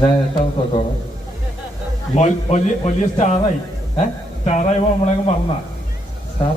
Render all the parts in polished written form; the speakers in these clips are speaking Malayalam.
ഞാൻ 8ാമത്തെ വർഷമാണ്. വലിയ സ്റ്റാറായി നമ്മളെ മറന്ന സ്റ്റാർ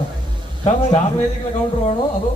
വേദിക്കുള്ള കൗണ്ടർ വേണോ അതോ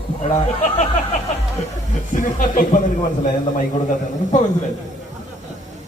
ഇപ്പൊ നിനക്ക് മനസ്സിലായി എന്താ മൈക്ക് കൊടുക്കാത്ത? ഇപ്പൊ മനസ്സിലായി.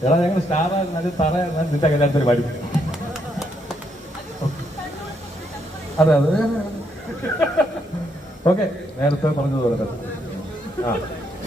എടാ ഞങ്ങൾ സ്റ്റാറായിരുന്നാലും തറയായിരുന്നാലും നിന്റെ കല്യാണത്തിന് വരും. അതെ അതെ ഓക്കെ. നേരത്തെ പറഞ്ഞതുപോലെ തന്നെ.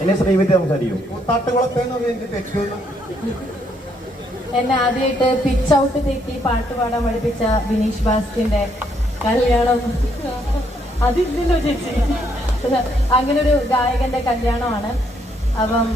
ഇനി ശ്രീവിദ്യ സംസാരിക്കും. എന്നെ ആദ്യമായിട്ട് പിച്ച് ഔട്ട് തെറ്റി പാട്ട് പാടാൻ പഠിപ്പിച്ച ബിനീഷ് ബാസ്റ്റിന്റെ കല്യാണം. അതില്ലല്ലോ ചേച്ചി. അങ്ങനെ ഒരു ഗായകന്റെ കല്യാണമാണ്. അപ്പം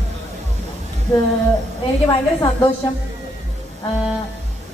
എനിക്ക് ഭയങ്കര സന്തോഷം.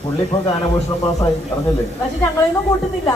പുള്ളി ഇപ്പൊ ഗാനഭൂഷണം പാസ്സായി അറിഞ്ഞില്ലേ? പക്ഷെ ഞങ്ങളെയൊന്നും കൂട്ടുന്നില്ല.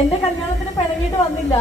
എന്റെ കല്യാണത്തിന് പിണങ്ങിയിട്ട് വന്നില്ല.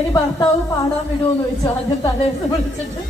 ഇനി ഭർത്താവ് പാടാൻ വിടുമെന്ന് ചോദിച്ചു ആദ്യം തലേദിവസം വിളിച്ചിട്ട്.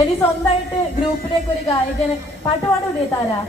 ഇനി സ്വന്തമായിട്ട് ഗ്രൂപ്പിലേക്ക് ഒരു ഗായകന് പാട്ട് പാടൂലേ താരാ?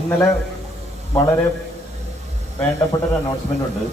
ഇന്നലെ വളരെ വേണ്ടപ്പെട്ട ഒരു അനൗൺസ്മെന്റ് ഉണ്ട്.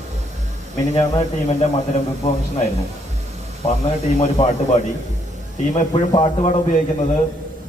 മിനിഞ്ഞാന്ന് ടീമിന്റെ മധുരം വെബ് ഫംഗ്ഷൻ ആയിരുന്നു. അപ്പൊ അന്ന് ടീം ഒരു പാട്ട് പാടി. ടീം എപ്പോഴും പാട്ട് പാടാൻ ഉപയോഗിക്കുന്നത്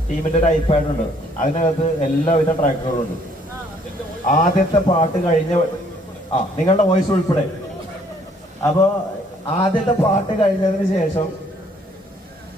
ടീമിന്റെ ഒരു ഐപാഡ് ഉണ്ട്. അതിനകത്ത് എല്ലാവിധ ട്രാക്കുകളും ഉണ്ട്. ആദ്യത്തെ പാട്ട് കഴിഞ്ഞ നിങ്ങളുടെ വോയിസ് ഉൾപ്പെടെ. അപ്പൊ ആദ്യത്തെ പാട്ട് കഴിഞ്ഞതിന് ശേഷം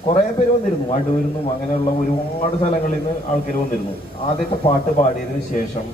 കുറെ പേര് വന്നിരുന്നു. അടൂരിന്നും അങ്ങനെയുള്ള ഒരുപാട് സ്ഥലങ്ങളിൽ നിന്ന് ആൾക്കാർ വന്നിരുന്നു. ആദ്യത്തെ പാട്ട് പാടിയതിനു ശേഷം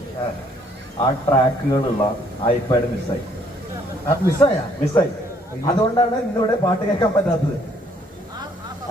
ആ ട്രാക്കുകളുള്ള ഐപാഡ് മിസ്സായി. അതുകൊണ്ടാണ് ഇന്നിവിടെ പാട്ട് കേൾക്കാൻ പറ്റാത്തത്.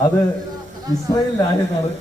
അത് ഇസ്രായേലിലായെന്നാണ്.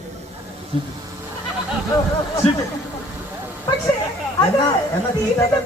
പക്ഷേ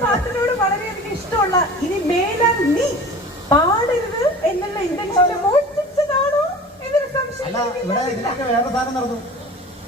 പാട്ടിനോട് വളരെയധികം ഇഷ്ടമുള്ള ഇനി മേലാൽ നീ പാടരുത് എന്നുള്ള ഇന്റൻഷൻ മോഷ്ടിച്ചതാണോ എന്നൊരു സംശയം. അല്ല, ഇവിടെ ഇതിനൊക്കെ വേറെ സാധനം നടന്നു.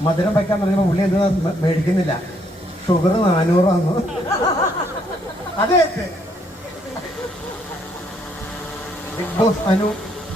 മധുരം വയ്ക്കാൻ പറഞ്ഞപ്പോ പുള്ളി എന്ത് മേടിക്കുന്നില്ല, ഷുഗർ 400 വന്നു. അതെ, ബിഗ് ബോസ് അനു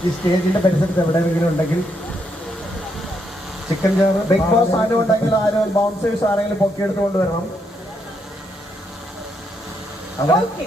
ഈ സ്റ്റേജിന്റെ പരിസരത്ത് എവിടെയെങ്കിലും ഉണ്ടെങ്കിൽ ചിക്കൻ ചോറ് ബിഗ് ബോസ് അനു ഉണ്ടെങ്കിൽ ആരും ബൗൺസേഴ്സ് ആരെങ്കിലും പൊക്കിയെടുത്തുകൊണ്ട് വരണം.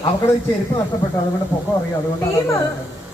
അവരുടെ ഈ ചെരുപ്പ് നഷ്ടപ്പെട്ടു, അതുകൊണ്ട് പൊക്കം അറിയാം. അതുകൊണ്ടാണ്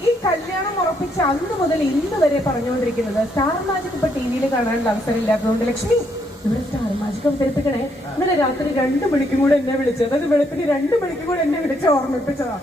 ഈ കല്യാണം ഉറപ്പിച്ച അന്ന് മുതൽ ഇന്ന് വരെ പറഞ്ഞുകൊണ്ടിരിക്കുന്നത് സ്റ്റാർ മാജിക് ഇപ്പൊ ടിവിയിൽ കാണാനുള്ള അവസരം ഇല്ലാത്തതുകൊണ്ട് ലക്ഷ്മി ഇവിടെ സ്റ്റാർ മാജിക് അവതരിപ്പിക്കണേ. ഇന്നലെ രാത്രി 2 മണിക്കും കൂടെ എന്നെ വിളിച്ചത്, അതായത് വെളുപ്പിന് 2 മണിക്കും കൂടെ എന്നെ വിളിച്ച് ഓർമ്മിപ്പിച്ചതാ.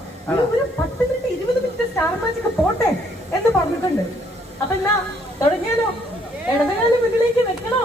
ഒരു 10 മിനിറ്റ് 20 മിനിറ്റ് സ്റ്റാർ മാജിക് പോട്ടെ എന്ന് പറഞ്ഞിട്ടുണ്ട്. അപ്പൊ എന്നാ തുടങ്ങിയാലോ? ഇടതുകാലം മുന്നിലേക്ക് വെക്കണോ,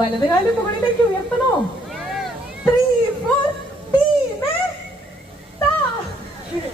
വലതുകാലം മുകളിലേക്ക് ഉയർത്തണോ? 3, 4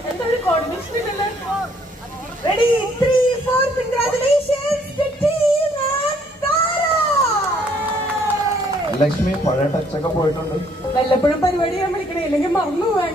എന്താ ഒരു കോർഡിനേഷൻ ഇല്ലല്ലേ? റെഡി 3, 4 കൺഗ്രാറ്റുലേഷൻസ് ടു ടീം താര. ലക്ഷ്മി പഴയ ടച്ചൊക്കെ പോയിട്ടുണ്ട്. വല്ലപ്പോഴും പരിപാടി ചെയ്യാൻ വിളിക്കണേ, ഇല്ലെങ്കിൽ മറന്നു പോകാൻ.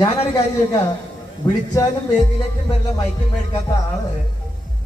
ഞാനൊരു കാര്യം ചോദിക്കാം. വിളിച്ചാലും വേദിയിലേക്കും വരില്ല, മൈക്കും മേടിക്കാത്ത ആള്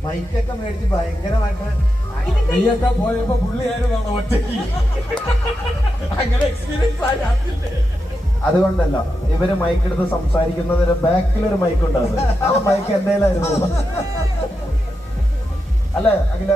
മൈക്കൊക്കെ മേടിച്ച് ഭയങ്കരമായിട്ട് നീയൊക്കെ പോയപ്പോ പുള്ളിയായിരുന്നു ഒറ്റയ്ക്ക്. അങ്ങനെ എക്സ്പീരിയൻസ് ആയില്ലേ? അതുകൊണ്ടല്ല, ഇവര് മൈക്ക് എടുത്ത് സംസാരിക്കുന്നതിന് ബാക്കിലൊരു മൈക്ക് ഉണ്ടാകും. ആ മൈക്ക് എന്റെ കയ്യിലായിരുന്നു. അല്ലേ അഖില?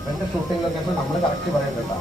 ഇവന്റെ ഷൂട്ടിംഗ് ലൊക്കേഷൻ നമ്മള് കറക്റ്റ് പറയുന്നുണ്ടോ?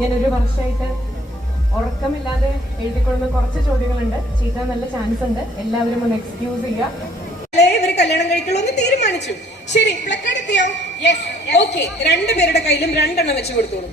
ഞാൻ 1 വർഷമായിട്ട് ഉറക്കമില്ലാതെ എഴുതിക്കൊള്ളുന്ന കുറച്ച് ചോദ്യങ്ങളുണ്ട്. ചെയ്താൽ നല്ല ചാൻസ് ഉണ്ട്. എല്ലാവരും ഒന്ന് എക്സ്ക്യൂസ് ചെയ്യുക. ഇവര് കല്യാണം കഴിക്കുള്ളൂ എന്ന് തീരുമാനിച്ചു. ശരി, പ്ലക്കാർഡ് എത്തിയോ? യെസ്. ഓക്കെ, 2 പേരുടെ കയ്യിലും 2 എണ്ണം വെച്ച് കൊടുത്തോളൂ.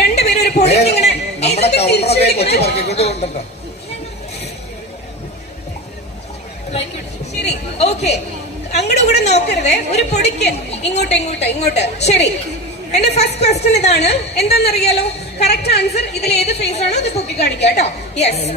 രണ്ടുപേരും ഒരു പൊടിക്ക് ഇങ്ങനെ ശരി. ഓക്കെ, അങ്ങോട്ടും കൂടെ നോക്കരുത്. ഒരു പൊടിക്ക് ഇങ്ങോട്ട്. ശരി, എന്റെ ഫസ്റ്റ് ക്വസ്റ്റ്യൻ ഇതാണ്. എന്താണെന്നറിയാലോ? കറക്റ്റ് ആൻസർ ഇതിൽ ഏത് ഫേസ് ആണോ അത് പൊക്കി കാണിക്കുക കേട്ടോ. യെസ്.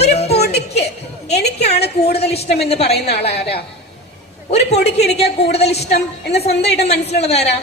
ഒരു പൊടിക്ക് എനിക്കാണ് കൂടുതൽ ഇഷ്ടം എന്ന് പറയുന്ന ആളാരാ? ഒരു പൊടിക്ക് എനിക്കാ കൂടുതൽ ഇഷ്ടം എന്ന് സ്വന്തമായിട്ട് മനസ്സിലുള്ളതാരാ?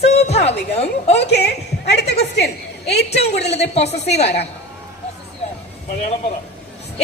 സ്വാഭാവികം. ഓക്കെ, അടുത്ത ക്വസ്റ്റ്യൻ. ഏറ്റവും കൂടുതൽ പൊസസീവ് ആരാ?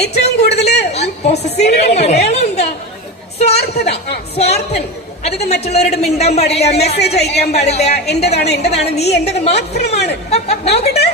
ഏറ്റവും കൂടുതൽ പൊസസീവിന്റെ മലയാളം എന്താ? സ്വാർത്ഥത. സ്വാർത്ഥൻ. അതായത് മറ്റുള്ളവരോട് മിണ്ടാൻ പാടില്ല, മെസ്സേജ് അയക്കാൻ പാടില്ല. എന്റേതാണ്, നീ എന്റേത് മാത്രമാണ്. നോക്കട്ടെ,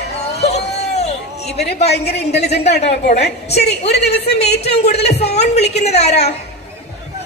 ഇവര് ഭയങ്കര ഇന്റലിജന്റ് ആയിട്ടാണ് പോണേ. ശരി, ഒരു ദിവസം ഏറ്റവും കൂടുതൽ ഫോൺ വിളിക്കുന്നത് ആരാ?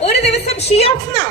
ഒരു ദിവസം ഷിയാസ്.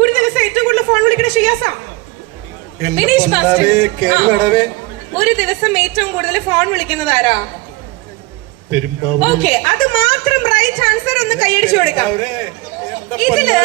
ഒരു ദിവസം ഏറ്റവും കൂടുതൽ ഫോൺ വിളിക്കുന്ന ഷിയാസ. വിനീഷ് മാസ്റ്റർ, ഒരു ദിവസം ഏറ്റവും കൂടുതൽ ഫോൺ വിളിക്കുന്നത് ആരാ? ഓക്കെ, അത് മാത്രം റൈറ്റ് ആൻസർ. ഒന്ന് കൈയടിച്ചു കൊടുക്കാം. ഇതില്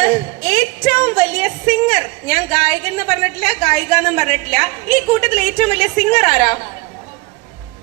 ഏറ്റവും വലിയ സിംഗർ, ഞാൻ ഗായകൻ എന്ന് പറഞ്ഞിട്ടില്ല, ഗായിക എന്നും പറഞ്ഞിട്ടില്ല, ഈ കൂട്ടത്തിൽ ഏറ്റവും വലിയ സിംഗർ ആരാ?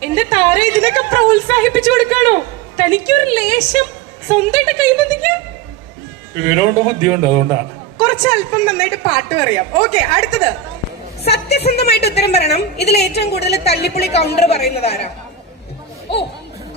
എന്റെ താര ഇതിനൊക്കെ പ്രോത്സാഹിപ്പിച്ചു കൊടുക്കാണോ? തനിക്കൊരു ലേശം സ്വന്തമായിട്ട് കൈബന്ധിക്കാം. വിവരമുണ്ടോ ബുദ്ധിയുണ്ടോ? അതുകൊണ്ടാ കുറച്ച് അല്പം നന്നായിട്ട് പാട്ട് പറയാം. ഓക്കെ, അടുത്തത് സത്യസന്ധമായിട്ട് ഉത്തരം പറയണം. ഇതിൽ ഏറ്റവും കൂടുതൽ തല്ലിപ്പൊളി കൗണ്ടർ പറയുന്നത് ആരാ? ഓ,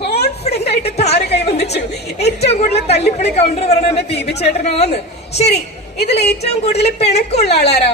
കോൺഫിഡന്റ് ആയിട്ട് താര കൈവന്നിച്ചു. ഏറ്റവും കൂടുതൽ തല്ലിപ്പൊളി കൗണ്ടർ പറയണ എന്റെ ബീബി ചേട്ടനാന്ന്. ശരി, ഇതിൽ ഏറ്റവും കൂടുതൽ പിണക്കമുള്ള ആളാരാ?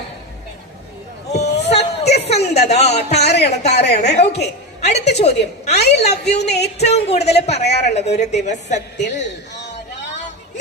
സത്യസന്ധത. താരയാണ്. ഓക്കെ, അടുത്ത ചോദ്യം. ഐ ലവ് യു എന്ന് ഏറ്റവും കൂടുതൽ പറയാറുള്ളത് ഒരു ദിവസത്തിൽ?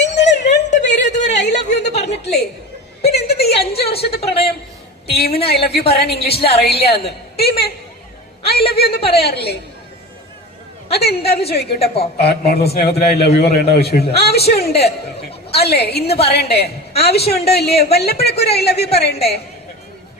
നിങ്ങൾ രണ്ടുപേരും ഇതുവരെ ഐ ലവ് യു എന്ന് പറഞ്ഞിട്ടില്ലേ? പിന്നെ എന്താ ഈ 5 വർഷത്തെ പ്രണയം? ടീമിന് ഐ ലവ് യു പറയാൻ ഇംഗ്ലീഷിൽ അറിയില്ല എന്ന്. ടീമേ, ഐ ലവ് യു എന്ന് പറയാറില്ലേ? അതെന്താന്ന് ചോദിക്കൂട്ടെ. അപ്പൊ ആത്മാർത്ഥ സ്നേഹത്തിന് ഐ ലവ് യു പറയേണ്ട ആവശ്യമില്ല. ആവശ്യമുണ്ട് അല്ലേ? ഇന്ന് പറയണ്ടേ? ആവശ്യമുണ്ടോ ഇല്ലയോ? വല്ലപ്പോഴൊക്കെ ഒരു ഐ ലവ് യു പറയണ്ടേ?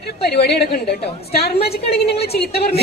ഒരു പരിപാടി എടുക്കുന്നുണ്ട് കേട്ടോ. സ്റ്റാർ മാജിക് ആണെങ്കിൽ ഞങ്ങൾ ചീത്ത പറഞ്ഞു.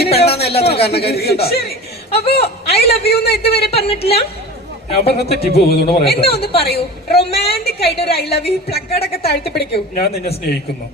ശരി, അപ്പൊ ഐ ലവ് യു എന്ന് ഇതുവരെ പറഞ്ഞിട്ടില്ല. ഞാൻ പറഞ്ഞ തെറ്റിപ്പോകുന്നു. എന്താ ഒന്ന് പറയൂ. റൊമാൻറ്റിക് ആയിട്ട് ഒരു ഐ ലവ് യു പ്ലക്കാർഡൊക്കെ താഴ്ത്തി പിടിക്കൂ. ഞാൻ നിന്നെ സ്നേഹിക്കുന്നു.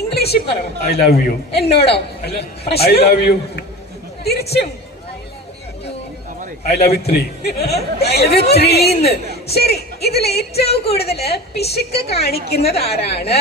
ഇംഗ്ലീഷിൽ പറയണം. I love you. എന്നോടോ? I love you. തിരിച്ചും I love you 3. I love you 3. ശരി, ഇതിൽ ഏറ്റവും കൂടുതൽ പിശുക്ക് കാണിക്കുന്നത് ആരാണ്?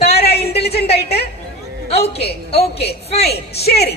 താര ഇന്റലിജന്റ് ആയിട്ട്. Okay fine. ശരി,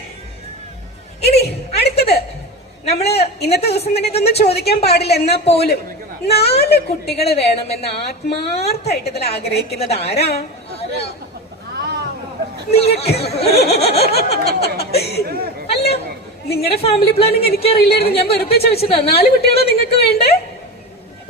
ഇനി അടുത്തത്. നമ്മള് ഇന്നത്തെ ദിവസം തന്നെ ഇതൊന്നും ചോദിക്കാൻ പാടില്ല, എന്നാ പോലും 4 കുട്ടികൾ വേണമെന്ന് ആത്മാർത്ഥമായിട്ട് ഇതിൽ ആഗ്രഹിക്കുന്നത് ആരാ? നിങ്ങൾക്ക് അല്ല, നിങ്ങളുടെ ഫാമിലി പ്ലാനിങ് എനിക്കറിയില്ലായിരുന്നു. ഞാൻ വെറുതെ ചോദിച്ചതാ. 4 കുട്ടികളോ നിങ്ങൾക്ക് വേണ്ടേ?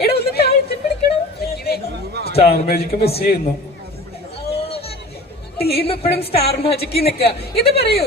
എടാ, ഒന്ന് താഴ്ത്തി പിടിക്കണം. സ്റ്റാർ മാജിക് മിസ് ചെയ്യുന്നു. ടീം എപ്പോഴും സ്റ്റാർ മാജിക്കിൽ നിൽക്കുക. ഇത് പറയൂ,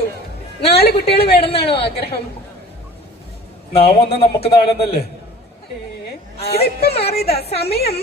4 കുട്ടികൾ വേണമെന്നാണോ ആഗ്രഹം? നാം വന്ന് നമുക്ക് 4 ഇതിപ്പോ മാറിയതാ. സമയം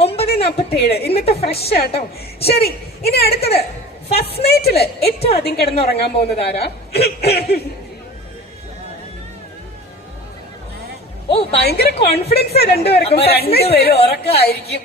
9:47. ഇന്നത്തെ ഫ്രഷ് ആട്ടോ. ശരി, ഇനി അടുത്തത്. ഫസ്റ്റ് നൈറ്റില് ഏറ്റവും ആദ്യം കിടന്നുറങ്ങാൻ പോകുന്നത് ആരാ? ഓ, ഭയങ്കര കോൺഫിഡൻസ് രണ്ടുപേർക്കും. രണ്ടുപേരും ഉറക്കമായിരിക്കും.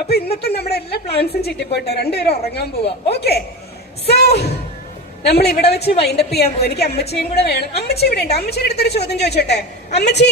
അപ്പൊ ഇന്നത്തെ നമ്മുടെ എല്ലാ പ്ലാൻസും ചുറ്റിപ്പോയിട്ടോ. രണ്ടുപേരും ഉറങ്ങാൻ പോവാ. ഓക്കെ, സോ നമ്മൾ ഇവിടെ വെച്ച് വൈൻഡപ്പ് ചെയ്യാൻ പോകും. എനിക്ക് അമ്മച്ചിയും കൂടെ വേണം. അമ്മച്ചി ഇവിടെ ഉണ്ട്. അമ്മച്ചിയുടെ അടുത്തൊരു ചോദ്യം ചോദിച്ചോട്ടെ. അമ്മച്ചി,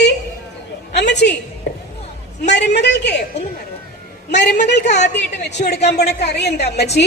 മരുമകൾക്ക് ആദ്യമായിട്ട് വെച്ചു കൊടുക്കാൻ പോണ കറി എന്താ അമ്മച്ചി?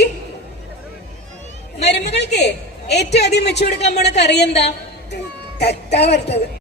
മരുമകൾക്ക് ഏറ്റവും ആദ്യം വെച്ചു കൊടുക്കാൻ പോണ കറി എന്താ? തത്ത വറുത്തത്.